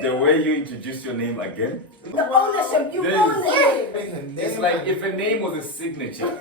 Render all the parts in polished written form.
the way you introduce your name again. The ownership, you own it. It's like if a name was a signature.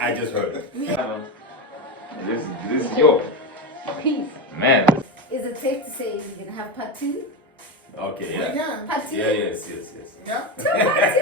I just heard it. This is your Peace. man. Is it safe to say we're gonna have part 2? Okay, yeah. Yeah. Part 2? Yeah, yes. Yeah. 2 part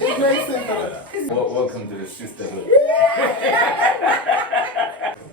2. Very simple. Welcome to the sisterhood.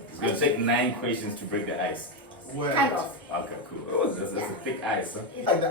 It's gonna take 9 questions to break the ice. Well, Kind of. Okay, cool. Oh, that's a thick ice, huh?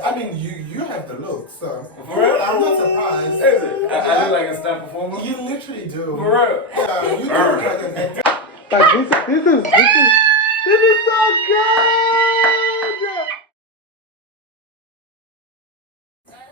I mean, you have the look, so For real? I'm not surprised. Is it? I look like a star performer? You literally do. For real? Yeah, you do look like an actor. Like this is so good.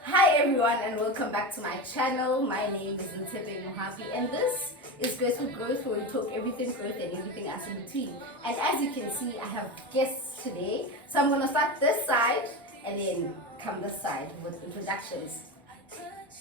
Hi everyone and welcome back to my channel. My name is Uhmmm and this is Graceful Growth, where we talk everything growth and everything else in between. And as you can see, I have guests today. So I'm going to start this side and then come this side with introductions.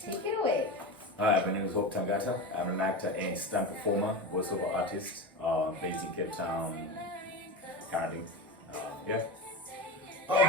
Take it away. Hi, my name is Hope Tangata. I'm an actor and stunt performer, voiceover artist, based in Cape Town, currently. Yeah. Oh,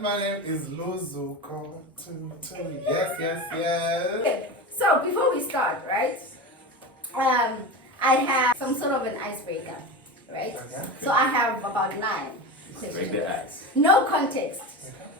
my name is Luzuko. Yes. Okay, so before we start, right? I have some sort of an icebreaker, right? Okay. So I have about 9 Break questions. the ice. No context.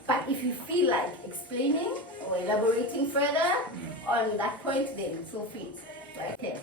But if you feel like explaining or elaborating further on that point, then feel free. Right? Okay.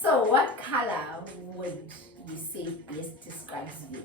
So what color would you say best describes you?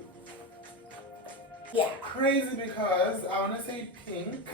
Yeah. Crazy because I want to say pink.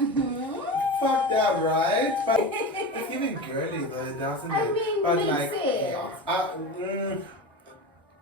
Fuck that, right? But it's even girly though, doesn't it? I mean, but makes like, sense.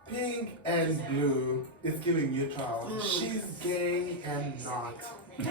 pink and blue is giving neutral. She's gay and not. We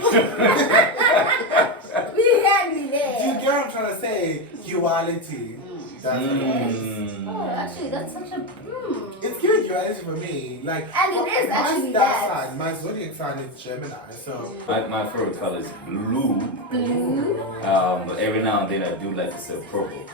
can be Do you there. get what I'm trying to say? Duality. That's what it is. Oh, actually, that's such a. It's giving duality for me. Like, And it is actually my that. star sign, my zodiac sign is Gemini, so. My favorite color is blue. Blue. But every now and then I do like to say purple.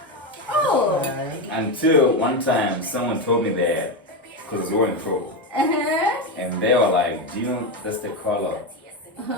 Oh. Until one time someone told me that, because I was wearing purple. And they were like, do you know that's the color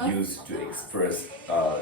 used to express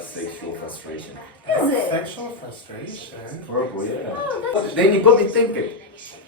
sexual frustration? Is it? Sexual frustration. Purple, yeah. Oh, that's Then you got me thinking.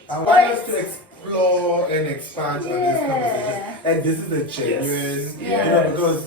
I want us to explore and expand on this conversation. And this is a genuine, Yes. because,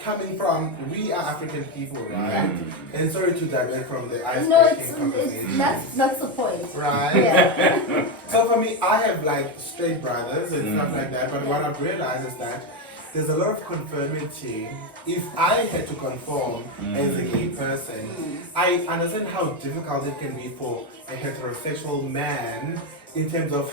coming from, we are African people, right? And sorry to divert from the no, icebreaking conversation. it's that's the point. Right? Yeah. So for me, I have like straight brothers and stuff like that, but what I've realized is that there's a lot of conformity. If I had to conform as a gay person, I understand how difficult it can be for a heterosexual man in terms of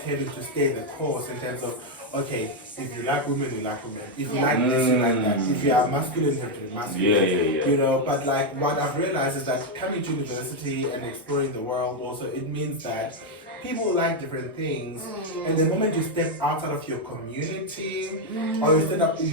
having to stay the course, in terms of, okay, if you like women, you like women. If you like this, you like that. If you are masculine, you have to be masculine. Yeah. But like what I've realized is that coming to university and exploring the world also, it means that people like different things, and the moment you step outside of your community or you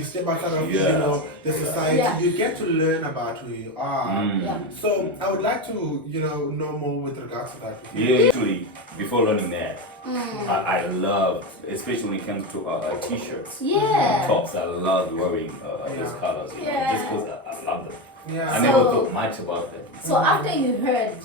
step outside of the society, you get to learn about who you are. So I would like to know more with regards to that. Yeah, actually, before learning that, I love, especially when it comes to t-shirts, tops. I love wearing those colors, just because I love them. I never thought much about them. So after you heard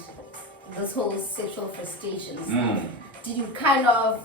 this whole sexual frustrations, did you kind of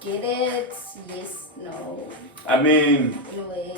get it? Yes, no, I mean, in a way.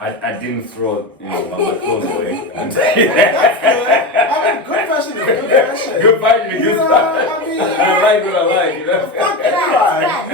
I didn't throw my clothes away. That's good. I mean, good fashion is good fashion. Good fashion, good stuff. I mean, I like what I like,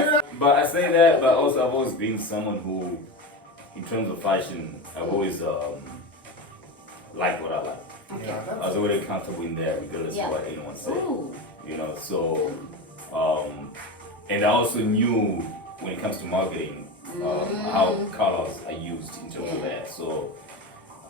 Right. But I say that, but also I've always been someone who, in terms of fashion, I've always liked what I like. Yeah, I was already comfortable in there, regardless of what anyone said. Ooh. So, and I also knew when it comes to marketing, how colors are used in terms of that. So,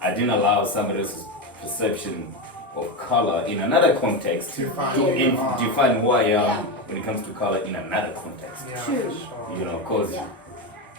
I didn't allow somebody else's perception of color in another context to define who I am when it comes to color in another context. Yeah, True. sure. Because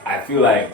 I feel like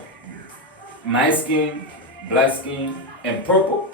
my skin, black skin, and purple.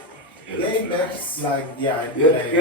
They match, like, You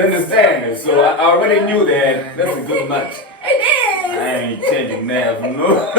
understand? So I already knew that that's a good match. It is. I ain't changing that, no.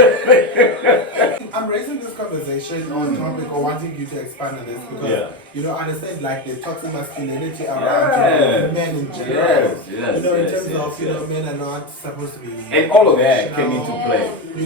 I'm raising this conversation conversation on topic or wanting you to expand on this because you know, understand like the toxic masculinity around men in general. You know, in terms of you know, men are not supposed to be and all of that came into play. You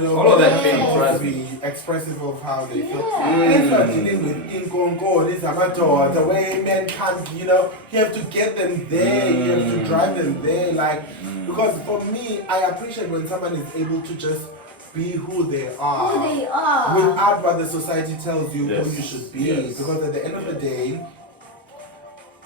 know, all of that men came are into supposed to play. be expressive of how they feel. And so dealing with ingongo, this amateur, the way men can't, you know, you have to get them there, you have to drive them there, like because for me, I appreciate when someone is able to just be who they are. Who they are. Without what the society tells you Yes. who you should be. Yes. Because at the end of the day,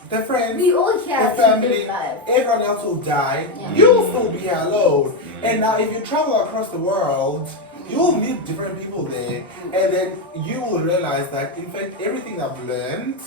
the friends, We all the have to family, live life. everyone else will die. Yeah. You'll still be here alone. And now if you travel across the world, you'll meet different people there. And then you will realize that in fact everything I've learned,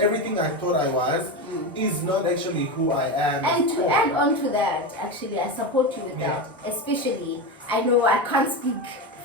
everything I thought I was, is not actually who I am. And to add on to that, actually, I support you with that. Especially, I know I can't speak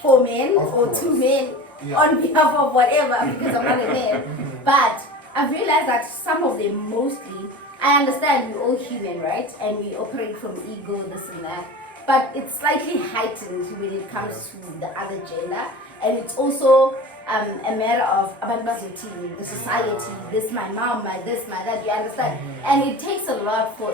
for men Of or course. two men Yeah. on behalf of whatever because I'm not a man. But I've realized that some of them mostly, I understand we're all human, right? And we operate from ego, this and that. But it's slightly heightened when it comes to the other gender. And it's also a matter of abantu bazothini, the society, this my mom, my this, my that, you understand? And it takes a lot for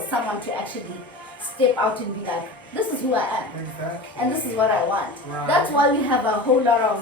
someone to actually step out and be like, this is who I am. Exactly. And this is what I want. Right. That's why we have a whole lot of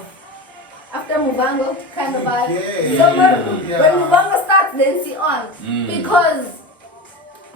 after Mubango kind of vibe. Yeah. So when Yeah. Mubango starts, then see on. Because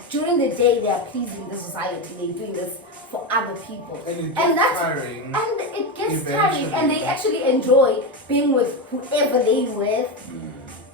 during the day they are pleasing the society, they're doing this for other people. And it And gets that's tiring. and it gets Eventually. tiring and they actually enjoy being with whoever they with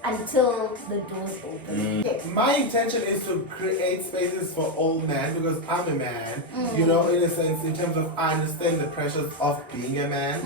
until the doors open. Okay. My intention is to create spaces for all men because I'm a man, you know, in a sense, in terms of I understand the pressures of being a man.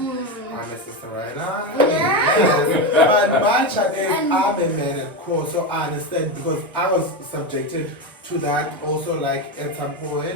I'm a sister right now. Yeah. Yes. But my chat is And- I'm a man at core, so I understand because I was subjected to that also like at some point.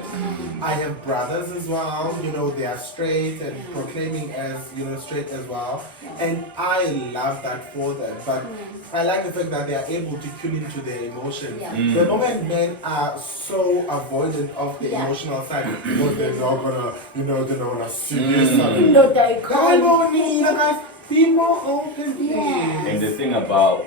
I have brothers as well, you know, they are straight and proclaiming as, you know, straight as well. And I love that for them. But I like the fact that they are able to tune into their emotions. Yeah. The moment men are so avoidant of the Yeah. emotional side, because they're not gonna, you know, they're not gonna serious side. No, they I can't. don't need guys, be more open, please. Yeah. And the thing about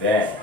that,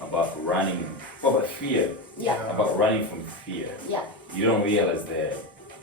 about running, about fear, Yeah. about running from fear, Yeah. you don't realize that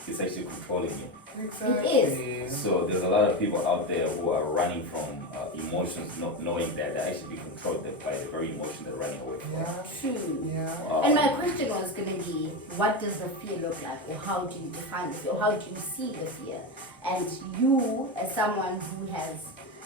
it's actually controlling you. Exactly. So there's a lot of people out there who are running from emotions, not knowing that they're actually being controlled by the very emotion they're running away from. Yeah. True. Yeah. And my question was going to be, what does the fear look like, or how do you define the fear, or how do you see the fear? And you, as someone who has,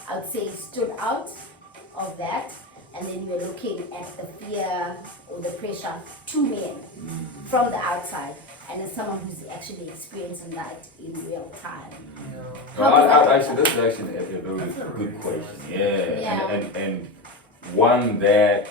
I would say, stood out of that, and then you're looking at the fear or the pressure to men from the outside, and as someone who's actually experiencing that in real time. Well, How does that look actually, like? this is actually a very That's a really good good question. question. Yeah, Yeah. And one that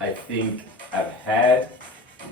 I think I've had,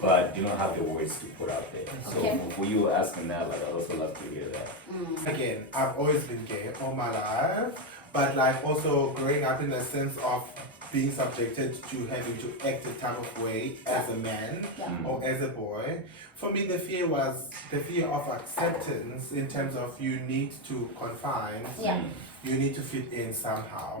but you don't have the words to put out there. So Okay. for you asking that, like, I'd also love to hear that. Again, I've always been gay all my life, but like also growing up in a sense of being subjected to having to act a type of way as a man Yeah. or as a boy. For me, the fear was the fear of acceptance in terms of you need to confine, Yeah. you need to fit in somehow.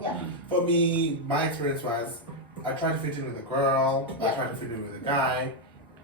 Yeah. For me, my experience was I tried to fit in with a girl, I Yeah. tried to fit in with a guy,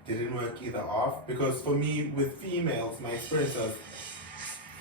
didn't work either off because for me, with females, my experience was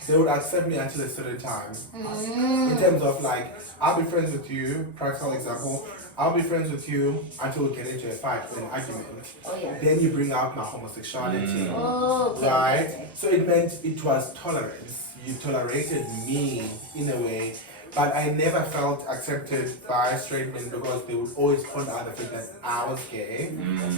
they would accept me until a certain time. In terms of like, I'll be friends with you, practical example, I'll be friends with you until we get into a fight or an argument. Oh, yeah. Then you bring out my homosexuality. Oh, okay. Right? So it meant it was tolerance. You tolerated me in a way, but I never felt accepted by straight men because they would always point out the fact that I was gay.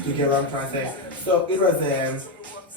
Do you get what I'm trying to say? So it was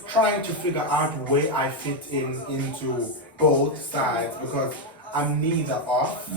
trying to figure out where I fit into both sides because I'm neither off.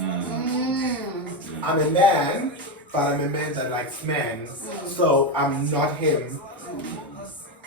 I'm a man, but I'm a man that likes men. So I'm not him.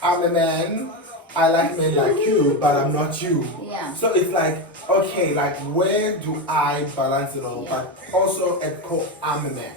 I'm a man, I like men like you, but I'm not you. Yeah. So it's like, okay, like where do I balance it all? Yeah. But also at core, I'm a man.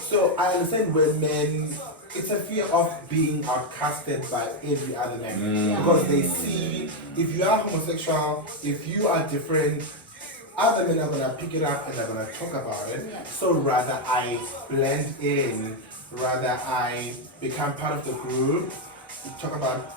So I understand when men, it's a fear of being outcasted by every other man. Yeah. Because they see, if you are homosexual, if you are different, other men are gonna pick it up and they're gonna talk about it. Yeah. So rather I blend in, rather I become part of the group, talk about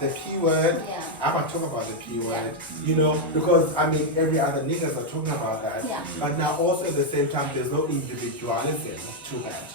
the P word. Yeah. I'm gonna talk about the P word, you know, because I mean every other niggas are talking about that. Yeah. But now also at the same time there's no individualism to that.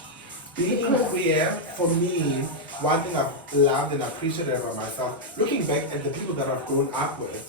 Being Because- queer, for me, one thing I've loved and appreciated about myself, looking back at the people that I've grown up with,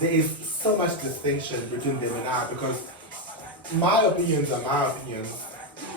there is so much distinction between them and I because my opinions are my opinions.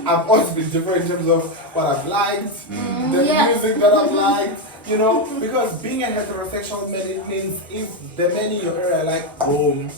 I've always been different in terms of what I've liked, the Yeah. music that I've liked, you know, because being a heterosexual man, it means if the men in your area like Rome,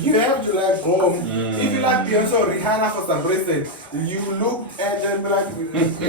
you have to like Rome. If you like Beyonce or Rihanna for some reason, you look at them like, you get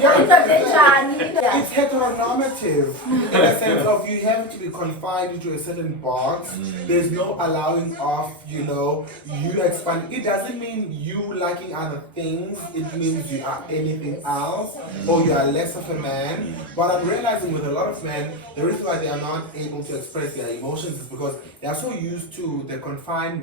Yeah. it's heteronormative in a sense of you have to be confined into a certain box. There's no allowing of, you know, you expand. It doesn't mean you liking other things. It means you are anything else or you are less of a man. What I'm realizing with a lot of men, the reason why they are not able to express their emotions is because they are so used to the confinement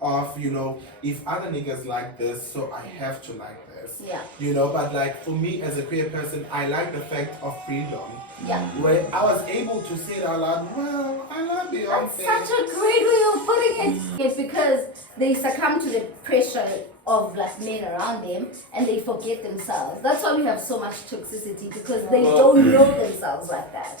of, you know, if other niggas like this, so I have to like this. Yeah. You know, but like for me as a queer person, I like the fact of freedom. Yeah. Where I was able to say it out loud, well, I love That's Beyonce. such a great way of putting it. It's because they succumb to the pressure of like men around them and they forget themselves. That's why we have so much toxicity because they don't know themselves like that.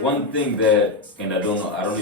One thing that, and I don't know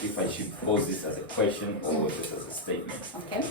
if I should pose this as a question or just as a statement, Okay.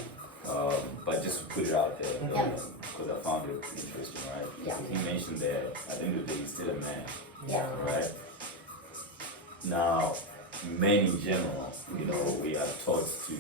but just to put it out there Yeah. because I found it interesting, right? Yeah. He mentioned that at the end of the day, he's still a man, Yeah. right? Now, men in general, you know, we are taught to,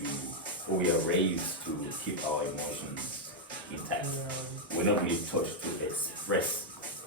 or we are raised to keep our emotions intact. We're not really taught to express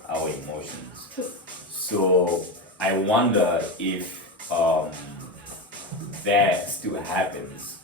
our emotions. True. So I wonder if that still happens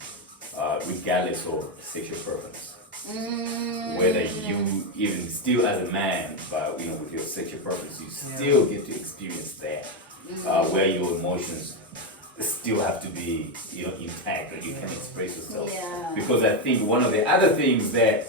regardless of sexual preference. Whether you even still as a man, but you know, with your sexual preference, you still get to experience that, where your emotions still have to be, you know, intact, and you can express yourself. Yeah. Because I think one of the other things that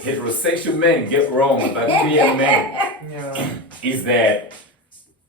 heterosexual men get wrong about queer men Yeah. is that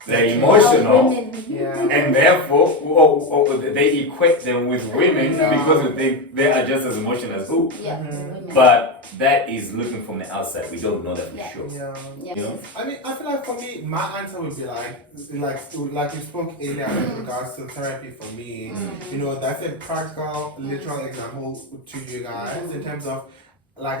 they're emotional, Women. Yeah. and therefore they equate them with women because they are just as emotional as who. Yeah. Women. But that is looking from the outside. We don't know that for Yeah. sure. Yeah. Yeah. You know? I mean, I feel like for me, my answer would be like we spoke earlier in regards to therapy for me. You know, that's a practical, literal example to you guys in terms of, like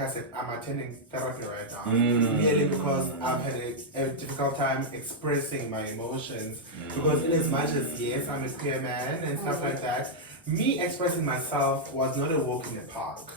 I said, I'm attending therapy right now. Merely because I've had a difficult time expressing my emotions. Because in as much as, yes, I'm a queer man and stuff like that, me expressing myself was not a walk in the park.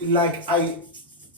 Like, I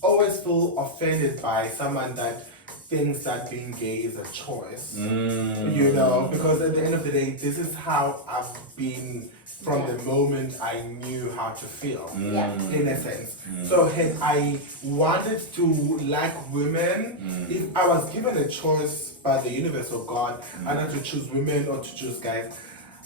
always feel offended by someone that thinks that being gay is a choice. You know, because at the end of the day, this is how I've been from the moment I knew how to feel, Yeah. in a sense. So had I wanted to like women, if I was given a choice by the universe or God, either to choose women or to choose guys,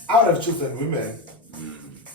I would have chosen women.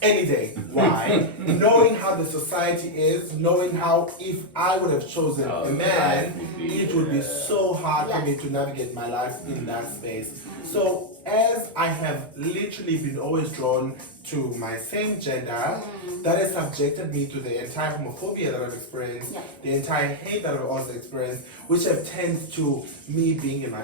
Any day. Why? Knowing how the society is, knowing how if I would have chosen a man, it would be so hard for me to navigate my life in that space. So as I have literally been always drawn to my same gender, that has subjected me to the entire homophobia that I've experienced, the entire hate that I've also experienced, which have tended to me being in my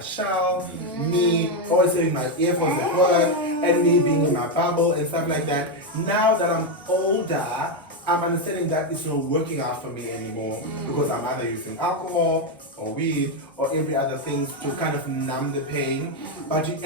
shell, me always having my earphones at work, and me being in my bubble and stuff like that. Now that I'm older, I'm understanding that it's not working out for me anymore because I'm either using alcohol or weed or every other thing to kind of numb the pain. But you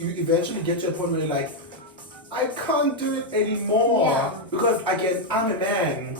eventually get to a point where you're like, I can't do it anymore because again, I'm a man.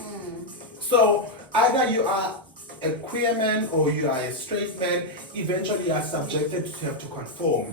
So either you are a queer man or you are a straight man, eventually you are subjected to have to conform.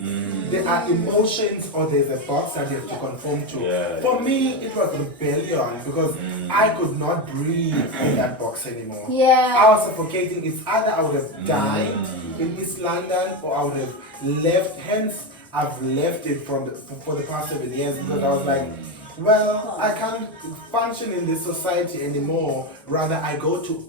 There are emotions or there's a box that you have to conform to. For me, it was rebellion because I could not breathe in that box anymore. I was suffocating. It's either I would have died in East London or I would have left. Hence, I've left it for the past 7 years because I was like, well, I can't function in this society anymore. Rather, I go to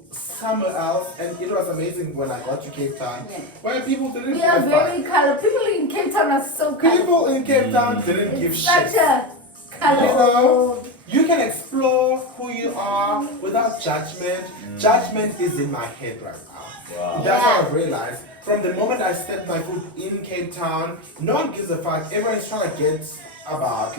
somewhere else. And it was amazing when I got to Cape Town, where people didn't We give are a fuck. very colorful. People in Cape Town are so colorful. People in Cape Town didn't give Such shit. a colorful. You can explore who you are without judgment. Judgment is in my head right now. Wow. That's what I've realized. From the moment I stepped my foot in Cape Town, no one gives a fuck. Everyone's trying to get about.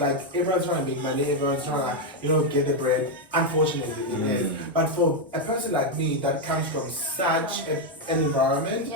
Like, everyone's trying to make money. Everyone's trying to, get the bread. Unfortunately, it is. But for a person like me that comes from such an environment,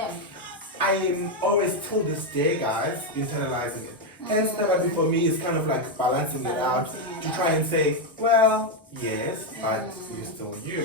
I am always till this day, guys, internalizing it. Hence, therapy for me is kind of like balancing it out to try and say, well, yes, but you're still you.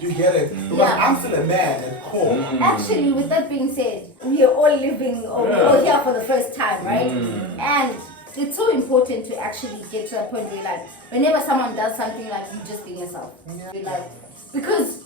You get it? Because I'm still a man at core. Actually, with that being said, we are all living, or we're all here for the first time, right? And it's so important to actually get to a point where, like, whenever someone does something, like, you just be yourself. Like, because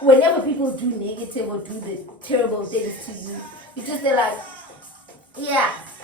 whenever people do negative or do the terrible things to you, you just they're like,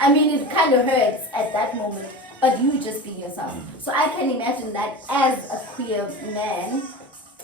I mean, it kind of hurts at that moment, but you just be yourself. So I can imagine that as a queer man,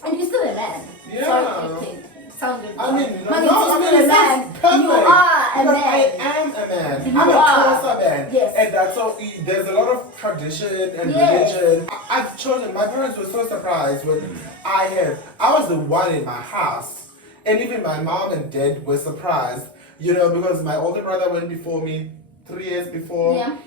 and you're still a man. Sorry, okay, sounded I mean, you're no, still a man. perfect. You are a Because man. I am a man. You I'm a are. Xhosa man. Yes. And that's so there's a lot of tradition and religion. I've chosen, my parents were so surprised when I was the one in my house, and even my mom and dad were surprised, because my older brother went before me 3 years before.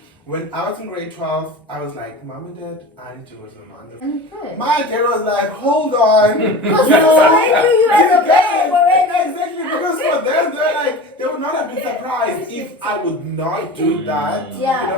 When I was in grade 12, I was like, Mom and Dad, I need to go to the laundry. My dad was like, hold on. Because they knew you as a man already. Exactly, because for them, they would not have been surprised if I would not do that.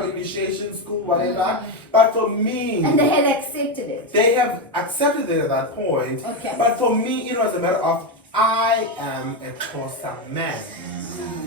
Initiation school, whatever. But for me... And they had accepted it. They have accepted it at that point. Okay. But for me, it was a matter of, I am a Xhosa man.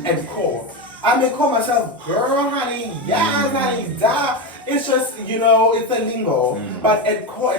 At core. I may call myself girl, honey, yes, honey, da. It's just, it's a lingo. But at core,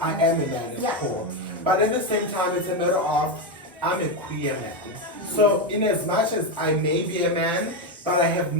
I am a man at core. But at the same time, it's a matter of, I'm a queer man. So in as much as I may be a man, but I have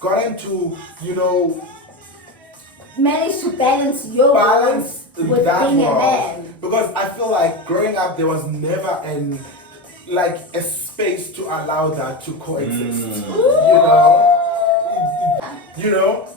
gotten to, manage to balance your roles with that being a role. man. Because I feel like growing up, there was never a space to allow that to coexist.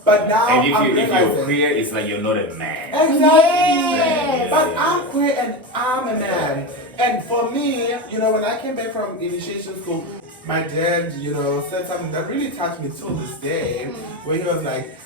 But now And I'm if realizing, you're queer, it's like you're not a man. exactly. Yes. But I'm queer and I'm a man. And for me, when I came back from initiation school, my dad, said something that really touched me till this day, where he was like,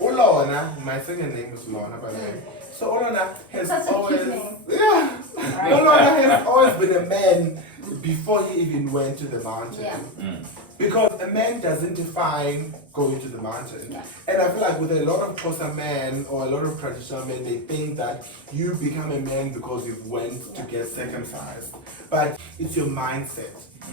Olona, my second name is Lorna, by the way. So Olona has Such a always, cute name. Olona has always been a man before he even went to the mountain. Because a man doesn't define going to the mountain. And I feel like with a lot of Xhosa men or a lot of traditional men, they think that you become a man because you went to get circumcised. But it's your mindset.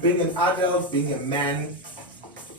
Being an adult, being a man,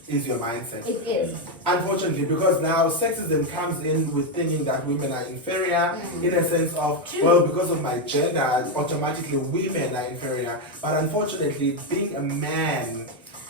is your mindset. It is. Unfortunately, because now sexism comes in with thinking that women are inferior in a sense of, well, because of my gender, automatically women are inferior. But unfortunately, being a man,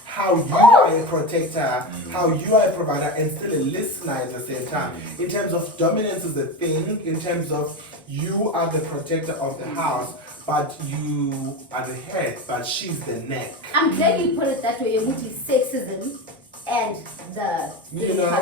how you are a protector, how you are a provider, and still a listener at the same time. In terms of dominance is the thing, in terms of you are the protector of the house, but you are the head, but she's the neck. I'm glad you put it that way, which is sexism and the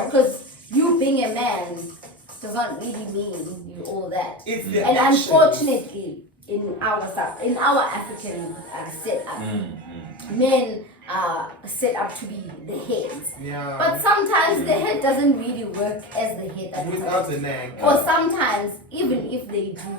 because you being a man does not really mean you all that. It's the and actions. Unfortunately, in our African setup, men are set up to be the heads. But sometimes the head doesn't really work as the head that without the neck. Or sometimes, even if they do,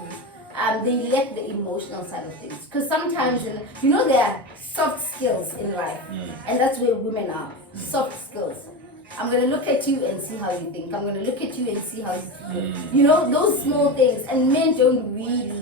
they lack the emotional side of things. Because sometimes, there are soft skills in life. And that's where women are. Soft skills. I'm going to look at you and see how you think. I'm going to look at you and see how you feel. Those small things. And men don't really,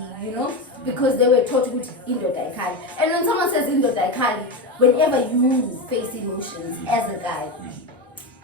because they were taught with indoor can. And when someone says indoor can, whenever you face emotions as a guy,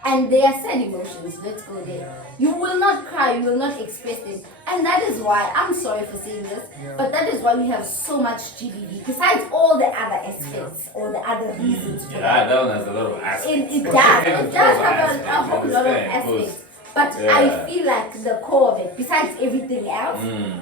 and they are sad emotions, let's go there. You will not cry, you will not express them. And that is why, I'm sorry for saying this, but that is why we have so much GBV, besides all the other aspects, or the other reasons for That one has a lot of aspects. It does have a whole lot of aspects. But Yeah. I feel like the core of it, besides everything else, Mm.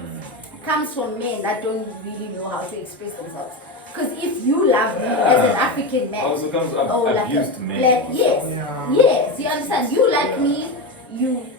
comes from men that don't really know how to express themselves. Because if you love me as an African man, Also comes abused men. black, also. yes, Yeah. yes, you understand. You like Yeah. me,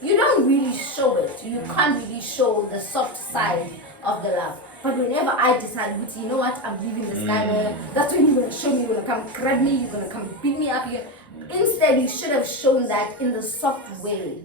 you don't really show it. You can't really show the soft side of the love. But whenever I decide, you know what, I'm leaving this guy there, that's when you're gonna show me, you're gonna come grab me, you're gonna come beat me up. Instead, you should have shown that in the soft way,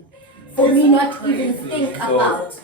for me not even think So- about.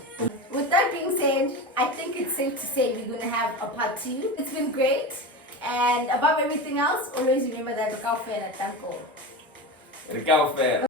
With that being said, I think it's safe to say we're going to have a part 2. It's been great. And above everything else, always remember that the cow fair at Tanko. The cow fair.